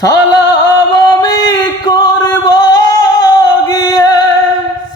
সালাম আমি করব গিয়ে,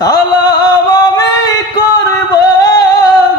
সালাম আমি করব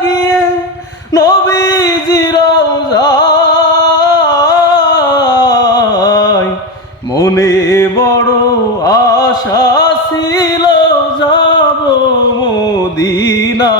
গিয়ে নবীজির রওজায়। মনে বড় আশা ছিল যাব মদিনা,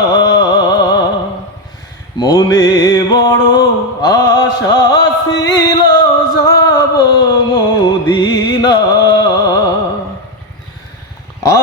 মনে বড় আশা ছিল যাব মদিনা।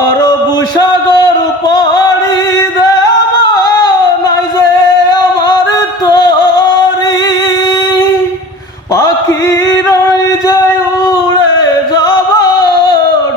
আরব সাগর পাড়ি দেব নাই যে আমার তরি, পাখি নই যে উড়ে যাব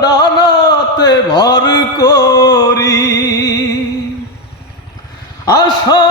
ডানাতে ভর করি। আশা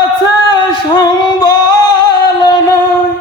আছে সম্বল নয়,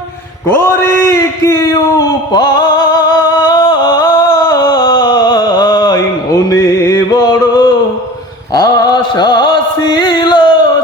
করি কি উপায়। মনে বড় আশা ছিল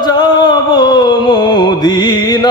যাব মদিনায়।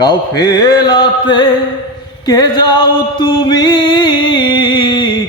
কাফেলাতে কে যাও তুমি,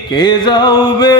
কে যাওবে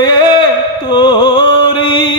তোরি।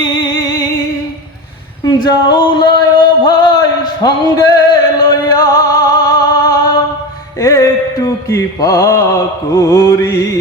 যাও লয় ভাই সঙ্গে লইয়া, একটু কি পা করি।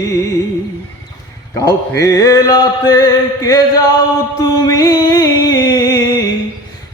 কাফেলাতে কে যাও তুমি,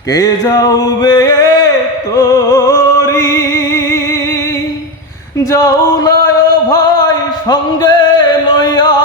কে যাওবে তোরি। যাও লয় ভাই সঙ্গে লইয়া,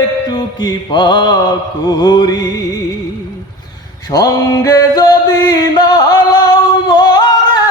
একটু কি পা করি। সঙ্গে যদি না লাও মরে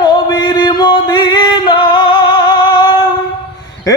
নবীর মদিনা,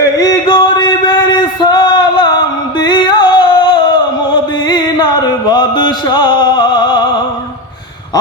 এই গরিবের সালাম দিও মদিনার বাদশাহ।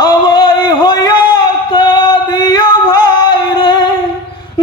আমায় হইয়া কাঁদিও ভাই রে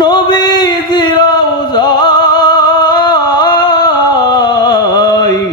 নবীজির রওজায়।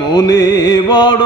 মনে বড়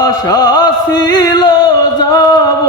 আশা ছিল যাব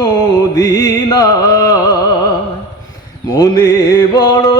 মদিনায়, মনে বড়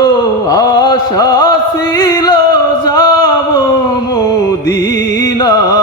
আশা ছিল যাব মদিনায়।